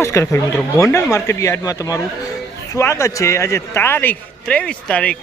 નમસ્કાર ખેડૂત મિત્રો, ગોંડલ માર્કેટ યાર્ડમાં તમારું સ્વાગત છે। આજે તારીખ 23 તારીખ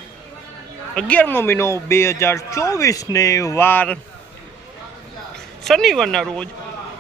11મો મહિનો 2024 ને વાર શનિવારના રોજ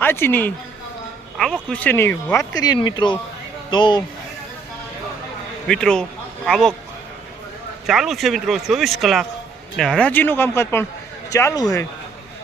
આજની આવક વિશેની વાત કરીએ મિત્રો તો મિત્રો આવક ચાલુ છે મિત્રો 24 કલાક ને હરાજીનું કામકાજ પણ ચાલુ છે।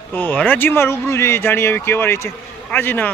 તો હરાજીમાં રૂબરૂ જઈએ જાણીએ આવી કેવા રહે છે આજના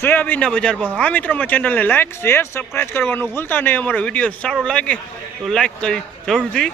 સોયાબીનના બજાર ભાવ। આ મિત્રોમાં ચેનલને લાઇક શેર સબસ્ક્રાઈબ કરવાનું ભૂલતા નહીં। અમારો વિડીયો સારો લાગે તો લાઇક કરી જરૂરથી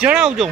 જણાવજો।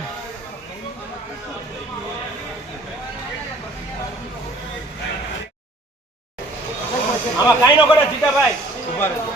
આમાં કાઈ નો કરે જીતાભાઈ ઉભા રહેજો।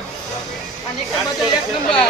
અને એક બધો એક નંબર અરે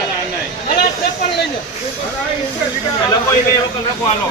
53 લઈ લો લખો એ વકલ લખો હાલો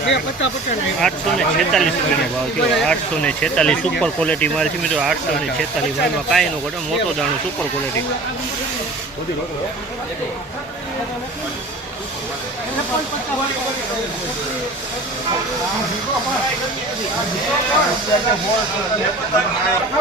846 રૂપિયાનો ભાવ થયો। 846 સુપર ક્વોલિટી માલ છે મિત્રો। 846 ભાવમાં કાંઈ નો ઘટે, મોટો દાણો સુપર ક્વોલિટી।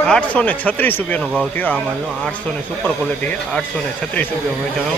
836 રૂપિયાનો ભાવ થયો આ માલનો। 800 સુપર ક્વોલિટી છે। 836 રૂપિયા વેચાણો।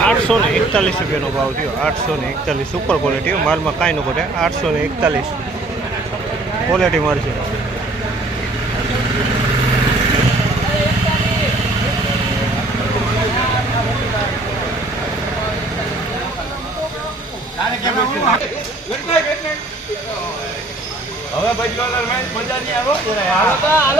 841 રૂપિયાનો ભાવ થયો। 841 સુપર ક્વોલિટી માલમાં કાંઈ ન ઘટે। 841 ક્વોલિટી માલ છે।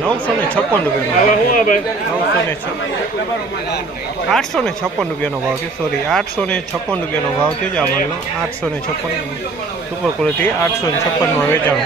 956 રૂપિયાનો ભાવ છે। સોરી 856 રૂપિયાનો ભાવ થયો છે આ માલનો। 856 સુપર ક્વોલિટી 856માં વેચાણો।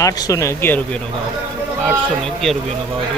811 રૂપિયાનો ભાવ। 811 રૂપિયાનો ભાવ છે।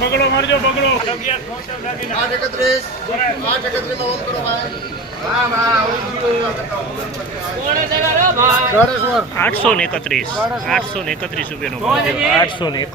બગડો મારજો બગડો 831 રૂપિયાનો ભાવ છે।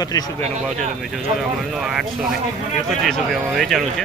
831 રૂપિયાનો ભાવ છે। તમે જોજો અમારનો 831 રૂપિયામાં વેચાણું છે।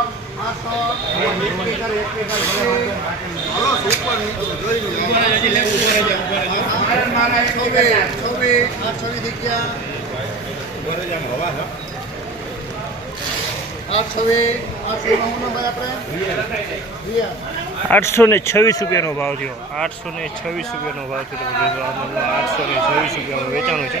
826 રૂપિયાનો ભાવ થયો। 826 રૂપિયાનો ભાવ થયો। 826 રૂપિયામાં વેચાણું છે।